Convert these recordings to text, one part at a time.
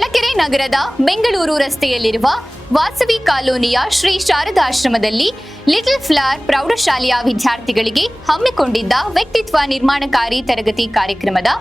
ಚಳ್ಳಕೆರೆ ನಗರದ ಬೆಂಗಳೂರು ರಸ್ತೆಯಲ್ಲಿರುವ ವಾಸವಿ ಕಾಲೋನಿಯ ಶ್ರೀ ಶಾರದಾಶ್ರಮದಲ್ಲಿ ಲಿಟಲ್ ಫ್ಲವರ್ ಪ್ರೌಢಶಾಲೆಯ ವಿದ್ಯಾರ್ಥಿಗಳಿಗೆ ಹಮ್ಮಿಕೊಂಡಿದ್ದ ವ್ಯಕ್ತಿತ್ವ ನಿರ್ಮಾಣಕಾರಿ ತರಗತಿ ಕಾರ್ಯಕ್ರಮದ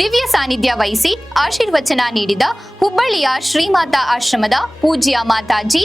ದಿವ್ಯ ಸಾನ್ನಿಧ್ಯ ವಹಿಸಿ ಆಶೀರ್ವಚನ ನೀಡಿದ ಹುಬ್ಬಳ್ಳಿಯ ಶ್ರೀಮಾತಾ ಆಶ್ರಮದ ಪೂಜ್ಯ ಮಾತಾಜಿ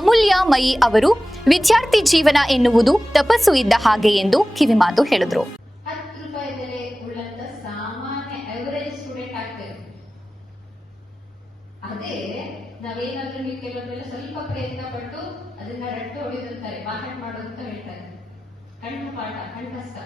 ಅಮೂಲ್ಯಮಯಿ ಅವರು ವಿದ್ಯಾರ್ಥಿ ಜೀವನ ಎನ್ನುವುದು ತಪಸ್ಸು ಇದ್ದ ಹಾಗೆ ಎಂದು ಕಿವಿಮಾತು ಹೇಳಿದರು. ಅದೇ ನಾವೇನಾದ್ರೂ ನೀವು ಕೆಲವೊಂದೆಲ್ಲ ಸ್ವಲ್ಪ ಪ್ರಯತ್ನ ಪಟ್ಟು ಅದನ್ನ ರಟ್ಟು ಹೊಡಿದಂತಾರೆ, ಬಾಹಟ್ ಮಾಡೋದು ಅಂತ ಹೇಳ್ತಾರೆ. ಕಣ್ಣು ಪಾಠ, ಕಂಠಸ್ಥ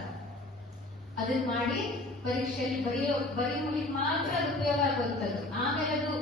ಅದನ್ನ ಮಾಡಿ ಪರೀಕ್ಷೆಯಲ್ಲಿ ಬರೆಯುವಳಿಗೆ ಮಾತ್ರ ಅದು ಉಪಯೋಗ ಆಗುವಂಥದ್ದು. ಆಮೇಲೆ ಅದು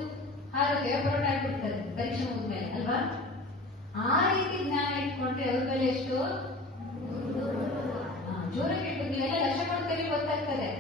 ಹಾಗೆ ಹೊರಟ ಆಗ್ಬಿಡ್ತದೆ ಪರೀಕ್ಷೆ ಮುಗಿದ್ಮೇಲೆ ಅಲ್ವಾ. ಆ ರೀತಿ ಜ್ಞಾನ ಇಟ್ಕೊಂಡ್ರೆ ಅವ್ರ ಮೇಲೆ ಎಷ್ಟು ಜೋರ ಕೇಳ್ಬಿಡ್ಲಿಲ್ಲ, ಲಕ್ಷಣದಲ್ಲಿ ಗೊತ್ತಾಗ್ತದೆ.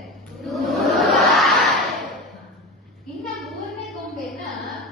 ಇನ್ನ ಮೂರನೇ ಗೊಂಬೆನ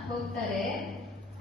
ಹೋಗ್ತಾರೆ,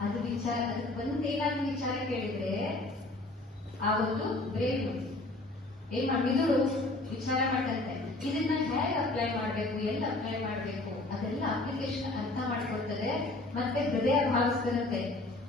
ಅದು ವಿಚಾರ, ಅದಕ್ಕೆ ಬಂದು ಏನಾದ್ರು ವಿಚಾರ ಕೇಳಿದ್ರೆ ಆ ಒಂದು ಬ್ರೇನ್ ಏನ್ ಮಾಡಿದ್ರು ವಿಚಾರ ಮಾಡಂತೆ ಇದನ್ನ ಹೇಗೆ ಅಪ್ಲೈ ಮಾಡ್ಬೇಕು, ಎಲ್ಲ ಅಪ್ಲೈ ಮಾಡ್ಬೇಕು, ಅದೆಲ್ಲ ಅಪ್ಲಿಕೇಶನ್ ಅರ್ಥ ಮಾಡ್ಕೊಳ್ತದೆ. ಮತ್ತೆ ಹೃದಯ ಭಾವಿಸ್ತದಂತೆ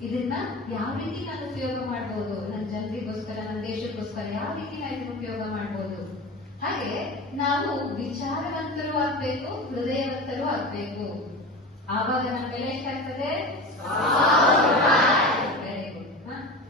ಇದನ್ನ ಯಾವ ರೀತಿ ನಾನು ಉಪಯೋಗ ಮಾಡಬಹುದು, ನನ್ನ ಜನರಿಗೋಸ್ಕರ, ನನ್ನ ದೇಶಕ್ಕೋಸ್ಕರ ಯಾವ ರೀತಿ ನಾನು ಇದನ್ನ ಉಪಯೋಗ ಮಾಡಬಹುದು. ಹಾಗೆ ನಾವು ವಿಚಾರವಂತರೂ ಆಗ್ಬೇಕು, ಹೃದಯವಂತರೂ ಆಗ್ಬೇಕು. ಆವಾಗ ನಮ್ಮ ಬೆಲೆ ಎಷ್ಟಾಗ್ತದೆ? Very good.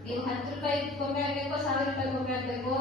ನೀವು 10 ರೂಪಾಯಿ ಗೊಂಬೆ ಆಗ್ಬೇಕು, 1000 ರೂಪಾಯಿ ಗೊಂಬೆ ಆಗ್ಬೇಕು?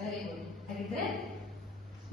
Very good. ಹಾಗಿದ್ರೆ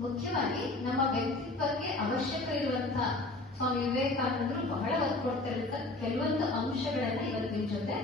ಮುಖ್ಯವಾಗಿ ನಮ್ಮ ವ್ಯಕ್ತಿತ್ವಕ್ಕೆ ಅವಶ್ಯಕ ಇರುವಂತಹ ಸ್ವಾಮಿ ವಿವೇಕಾನಂದರು ಬಹಳ ಒತ್ತು ಕೊಡ್ತಿರುವಂತ ಕೆಲವೊಂದು ಅಂಶಗಳನ್ನ ಇವತ್ತು ನಿಮ್ ಜೊತೆ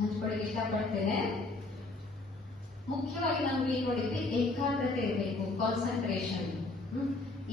ಹಂಚ್ಕೊಳ್ಳಿಕ್ಕೆ ಇಷ್ಟಪಡ್ತೇನೆ. ಮುಖ್ಯವಾಗಿ ನಾವು ಏನ್ ನೋಡಿದ್ವಿ, ಏಕಾಗ್ರತೆ ಇರಬೇಕು, ಕಾನ್ಸಂಟ್ರೇಷನ್.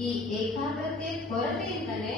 ಈ ಏಕಾಗ್ರತೆ ಕೊರತೆಯಿಂದಲೇ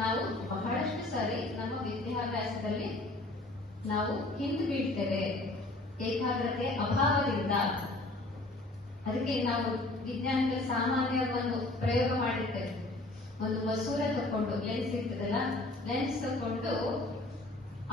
ನಾವು ಬಹಳಷ್ಟು ಸಾರಿ ನಮ್ಮ ವಿದ್ಯಾಭ್ಯಾಸದಲ್ಲಿ ನಾವು ಹಿಂದೆ ಬೀಳ್ತೇವೆ, ಏಕಾಗ್ರತೆ ಅಭಾವದಿಂದ. ಅದಕ್ಕೆ ನಾವು ವಿಜ್ಞಾನದಲ್ಲಿ ಸಾಮಾನ್ಯ ಒಂದು ಪ್ರಯೋಗ ಮಾಡಿರ್ತೇವೆ. ಒಂದು ಮಸೂರ ತಕೊಂಡು, ಲೆನ್ಸ್ ಇರ್ತದಲ್ಲ, ಲೆನ್ಸ್ ತಕೊಂಡು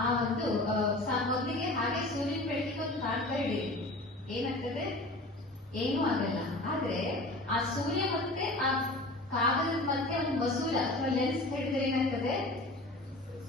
ಆ ಒಂದು ಮೊದಲಿಗೆ ಹಾಗೆ ಸೂರ್ಯನ ಬೆಳಕಿಗೆ ಒಂದು ಕಾಡ್ತಾ ಹಿಡಿಯಿರಿ, ಏನಾಗ್ತದೆ? ಏನೂ ಆಗಲ್ಲ. ಆದ್ರೆ ಆ ಸೂರ್ಯ ಮತ್ತೆ ಆ ಕಾಗದದ ಮತ್ತೆ ಒಂದು ಮಸೂರ ಅಥವಾ ಲೆನ್ಸ್ ಹಿಡಿದ್ರೆ ಏನಾಗ್ತದೆ?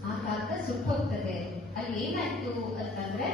ಆ ಕಾಗದ ಸುಟ್ಟು ಹೋಗ್ತದೆ. ಅಲ್ಲಿ ಏನಾಯ್ತು ಅಂತಂದ್ರೆ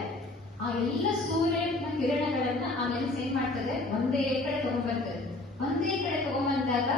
ಆ ಎಲ್ಲ ಸೂರ್ಯನ ಕಿರಣಗಳನ್ನ ಆ ಲೆನ್ಸ್ ಏನ್ ಮಾಡ್ತದೆ? ಒಂದೇ ಕಡೆ ತಗೊಂಡ್ಬರ್ತದೆ. ಒಂದೇ ಕಡೆ ತಗೊಂಡ್ಬಂದಾಗ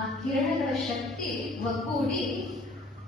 ಆ ಕಿರಣಗಳ ಶಕ್ತಿ ಒಗ್ಗೂಡಿ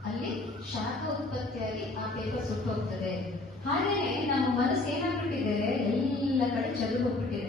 ಅಲ್ಲಿ ಶಾಖ ಉತ್ಪತ್ತಿಯಾಗಿ ಆ ಪೇಪರ್ ಸುಟ್ಟು ಹೋಗ್ತದೆ. ಹಾಗೆಯೇ ನಮ್ಮ ಮನಸ್ಸು ಏನಾಗ್ಬಿಟ್ಟಿದೆ? ಎಲ್ಲ ಕಡೆ ಚದುರು ಹೋಗ್ಬಿಟ್ಟಿದೆ.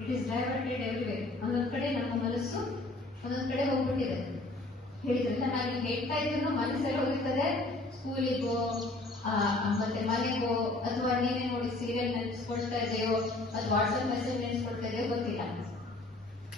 It is diverted everywhere. ಒಂದೊಂದ್ ಕಡೆ ನಮ್ಮ ಮನಸ್ಸು ಒಂದೊಂದ್ ಕಡೆ ಹೋಗ್ಬಿಟ್ಟಿದೆ. ಹೇಳಿದ್ರಲ್ಲ, ನಾನು ಹೇಳ್ತಾ ಇದ್ರು ಮನಸ್ಸೆಲ್ಲ ಹೋಗಿರ್ತದೆ ಸ್ಕೂಲಿಗೋ ಮತ್ತೆ ಮನೆಗೋ, ಅಥವಾ ನೀನೇ ನೋಡಿ ಸೀರಿಯಲ್ ನೆನ್ಸ್ಕೊಳ್ತಾ ಇದೆಯೋ, ಅದು ವಾಟ್ಸ್ಆಪ್ ಮೆಸೇಜ್ ನೆನ್ಸ್ಕೊಳ್ತಾ ಇದೆಯೋ ಗೊತ್ತಿಲ್ಲ.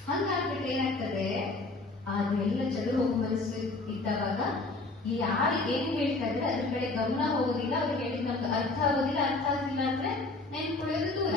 ಹಂಗಾಗ್ಬಿಟ್ರೆ ಏನಾಗ್ತದೆ? ಅದೆಲ್ಲ ಚದುರು ಹೋಗೋ ಮನಸ್ಸು ಇದ್ದಾವಾಗ ಯಾರು ಏನ್ ಹೇಳ್ತಾ ಇದ್ರೆ ಅದ್ರ ಕಡೆ ಗಮನ ಹೋಗೋದಿಲ್ಲ, ಅವ್ರು ಹೇಳಿದ್ ನಮ್ಗೆ ಅರ್ಥ ಆಗೋದಿಲ್ಲ. ಅರ್ಥ ಆಗಿಲ್ಲ ಅಂದ್ರೆ ನೆನ್ಕೊಳ್ಳೋದು ದೂರ.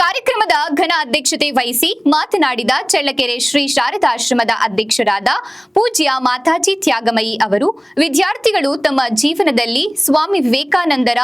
ಕಾರ್ಯಕ್ರಮದ ಘನ ಅಧ್ಯಕ್ಷತೆ ವಹಿಸಿ ಮಾತನಾಡಿದ ಚಳ್ಳಕೆರೆ ಶ್ರೀ ಶಾರದಾಶ್ರಮದ ಅಧ್ಯಕ್ಷರಾದ ಪೂಜ್ಯ ಮಾತಾಜಿ ತ್ಯಾಗಮಯಿ ಅವರು, ವಿದ್ಯಾರ್ಥಿಗಳು ತಮ್ಮ ಜೀವನದಲ್ಲಿ ಸ್ವಾಮಿ ವಿವೇಕಾನಂದರ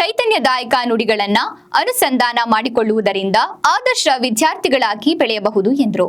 ಚೈತನ್ಯದಾಯಕ ನುಡಿಗಳನ್ನ ಅನುಸಂಧಾನ ಮಾಡಿಕೊಳ್ಳುವುದರಿಂದ ಆದರ್ಶ ವಿದ್ಯಾರ್ಥಿಗಳಾಗಿ ಬೆಳೆಯಬಹುದು ಎಂದರು.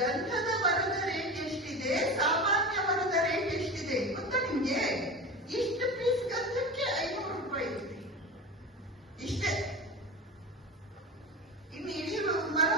ಗಂಧದ ಮರದ ರೇಟ್ ಎಷ್ಟಿದೆ, ಸಾಮಾನ್ಯ ಮರದ ರೇಟ್ ಎಷ್ಟಿದೆ ಗೊತ್ತಾ ನಿಮ್ಗೆ? ಇಷ್ಟು ಪೀಸ್ ಗಂಧಕ್ಕೆ 500 ರೂಪಾಯಿ ಇಷ್ಟೇ. ಇನ್ನು ಇಡೀ ಮರ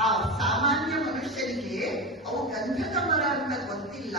ಆ ಸಾಮಾನ್ಯ ಮನುಷ್ಯನಿಗೆ ಅವು ಗಂಧದ ಮರ ಅಂತ ಗೊತ್ತಿಲ್ಲ.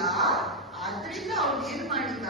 ಆದ್ರಿಂದ ಅವ್ರು ಏನ್ ಮಾಡಿದ,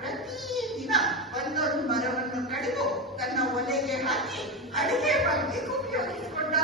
ಪ್ರತಿದಿನ ಒಂದೊಂದು ಮರವನ್ನು ಕಡಿದು ತನ್ನ ಒಲೆಗೆ ಹಾಕಿ ಅಡಿಗೆ ಮಾಡಲಿಕ್ಕೆ ಉಪಯೋಗಿಸಿಕೊಂಡ.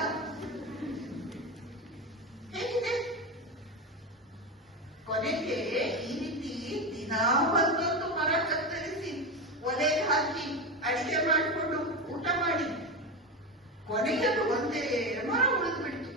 ಹೇಗಿದೆ? ಕೊನೆಗೆ ಈ ರೀತಿ ದಿನ ಒಂದೊಂದು ಮರ ಕತ್ತರಿಸಿ ಒಲೆಗೆ ಹಾಕಿ ಅಡಿಗೆ ಮಾಡಿಕೊಂಡು ಊಟ ಮಾಡಿ ಕೊನೆಗೆ ಅದು ಒಂದೇ ಮರ ಉಳಿದು ಬಿಡ್ತು.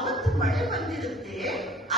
ಅವತ್ತು ಮಳೆ ಬಂದಿರುತ್ತೆ,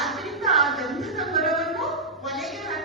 ಆದ್ರಿಂದ ಆ ಗಂಧದ ಮರವನ್ನು ಒಲೆಗೆ ಹಾಕಿ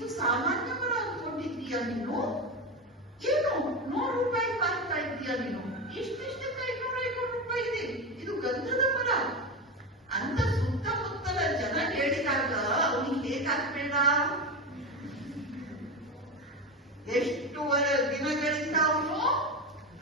ಇದು ಸಾಮಾನ್ಯ ಮರ ಅಂದ್ಕೊಂಡಿದ್ದೀಯ ನೀನು? ಏನು 100 ರೂಪಾಯಿ ಮಾರ್ತಾ ಇದ್ದೀಯ ನೀನು? ಇಷ್ಟಿಷ್ಟಕ್ಕೆ 500 ರೂಪಾಯಿ ಇದೆ, ಇದು ಗಂಧದ ಮರ ಅಂತ ಸುತ್ತಮುತ್ತಲ ಜನ ಹೇಳಿದಾಗ ಅವನಿಗೆ ಹೇಗಾಗ್ಬೇಡ? ಎಷ್ಟು ದಿನಗಳಿಂದ ಅವನು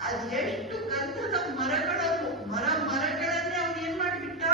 ಅದೆಷ್ಟು ಗಂಧದ ಮರಗಳನ್ನೇ ಅವನು ಏನ್ ಮಾಡ್ಬಿಟ್ಟ?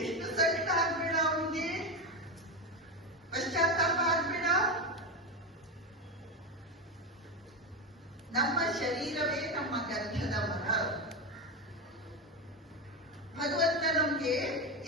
ಎಷ್ಟು ಕಷ್ಟ ಆಗ್ಬೇಡ ಅವನಿಗೆ? ಪಶ್ಚಾತ್ತಾಪ ಆಗ್ಬೇಡ? ನಮ್ಮ ಶರೀರವೇ ನಮ್ಮ ಗಂಧದ ಮರ. ಭಗವಂತ ನಮ್ಗೆ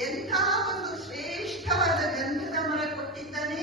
ಎಂಥ ಒಂದು ಶ್ರೇಷ್ಠವಾದ ಗಂಧದ ಮರ ಕೊಟ್ಟಿದ್ದಾನೆ.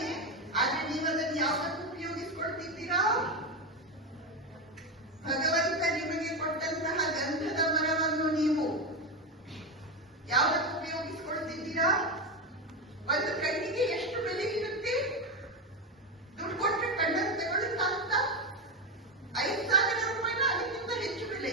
ಆದ್ರೆ ನೀವು ಅದನ್ನು ಯಾವತ್ತೂ ಉಪಯೋಗಿಸ್ಕೊಳ್ತಿದ್ದೀರಾ? ಭಗವಂತ ನಿಮಗೆ ಕೊಟ್ಟಂತಹ ಗಂಧದ ಮರವನ್ನು ನೀವು ಯಾವತ್ತು ಉಪಯೋಗಿಸ್ಕೊಳ್ತಿದ್ದೀರಾ? ಒಂದು ಕಣ್ಣಿಗೆ ಎಷ್ಟು ಬೆಲೆ ಇರುತ್ತೆ? ದುಡ್ಡು ಕೊಟ್ಟರೆ ಕಣ್ಣನ್ನು ತಗೊಳ್ಳಿಕ್ಕಾಗ್ತಾ? 5,000 ರೂಪಾಯಿನ ಅದಕ್ಕಿಂತ ಹೆಚ್ಚು ಬೆಲೆ.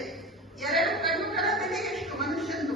2 ಕಣ್ಣುಗಳ ಬೆಲೆ ಎಷ್ಟು? ಮನುಷ್ಯಂದು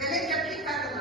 ಬೆಲೆ ಕಟ್ಟಲಿಕ್ಕಾಗಲ್ಲ.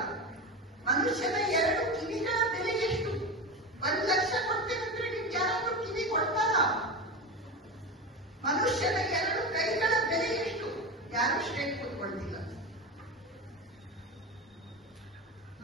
ಮನುಷ್ಯನ 2 ಕಿವಿಗಳ ಬೆಲೆ ಎಷ್ಟು? 1 ಲಕ್ಷ ಕೊಡ್ತೇನೆ ನಿಮ್ಗೆ ಯಾರಾದ್ರೂ ಕಿವಿ ಕೊಡ್ತಾರ? ಮನುಷ್ಯನ 2 ಕೈಗಳ ಬೆಲೆ ಎಷ್ಟು? ಯಾರು ಸ್ಟ್ರೇಟ್ ಕೂತ್ಕೊಳ್ತಿಲ್ಲ.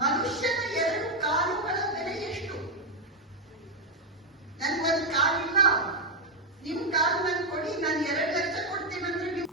ಮನುಷ್ಯನ 2 ಕಾಲುಗಳ ಬೆಲೆ ಎಷ್ಟು? ನನ್ಗೊಂದು ಕಾಲಿಲ್ಲ, ನಿಮ್ ಕಾಲು ನನ್ ಕೊಡಿ, ನಾನು 2 ಲಕ್ಷ ಕೊಡ್ತೇನಂದ್ರೆ ನೀವು.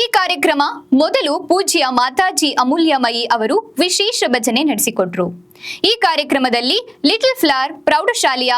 ಈ ಕಾರ್ಯಕ್ರಮ ಮೊದಲು ಪೂಜ್ಯ ಮಾತಾಜಿ ಅಮೂಲ್ಯಮಯಿ ಅವರು ವಿಶೇಷ ಭಜನೆ ನಡೆಸಿಕೊಟ್ರು. ಈ ಕಾರ್ಯಕ್ರಮದಲ್ಲಿ ಲಿಟಲ್ ಫ್ಲವರ್ ಪ್ರೌಢಶಾಲೆಯ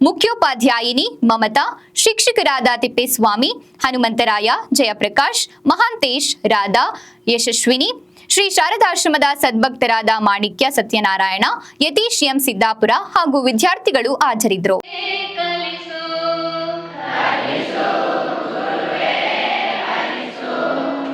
ಮುಖ್ಯೋಪಾಧ್ಯಾಯಿನಿ ಮಮತಾ, ಶಿಕ್ಷಕರಾದ ತಿಪ್ಪೇಸ್ವಾಮಿ, ಹನುಮಂತರಾಯ, ಜಯಪ್ರಕಾಶ್, ಮಹಾಂತೇಶ್, ರಾಧಾ, ಯಶಸ್ವಿನಿ, ಶ್ರೀ ಶಾರದಾಶ್ರಮದ ಸದ್ಭಕ್ತರಾದ ಮಾಣಿಕ್ಯ, ಸತ್ಯನಾರಾಯಣ, ಯತೀಶ್ ಎಂ ಸಿದ್ದಾಪುರ ಹಾಗೂ ವಿದ್ಯಾರ್ಥಿಗಳು ಹಾಜರಿದ್ದರು.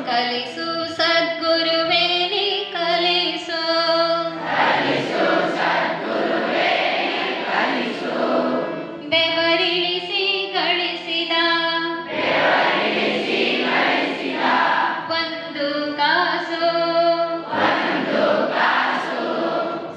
ಕಲಿಸು ಸದ್ಗುರುವೇ ನೀ ಕಲಿಸು, ಬೆವರಿಳಿಸಿ ಗಳಿಸಿದ ಒಂದು ಕಾಸು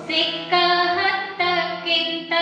ಸಿಕ್ಕ ಹತ್ತಕ್ಕಿಂತ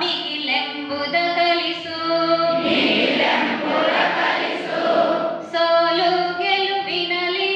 ಮಿಗಿಲೆಂಬುದ ಕಲಿಸು. ಸೋಲು ಗೆಲುವಿನಲಿ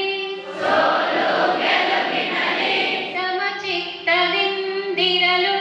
ಸಮಚಿತ್ತದಿಂದಿರಲು,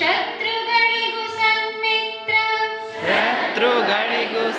ಶತ್ರುಗಳಿಗೂ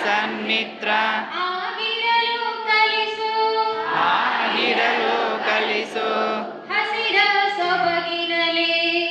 ಸನ್ಮಿತ್ರ,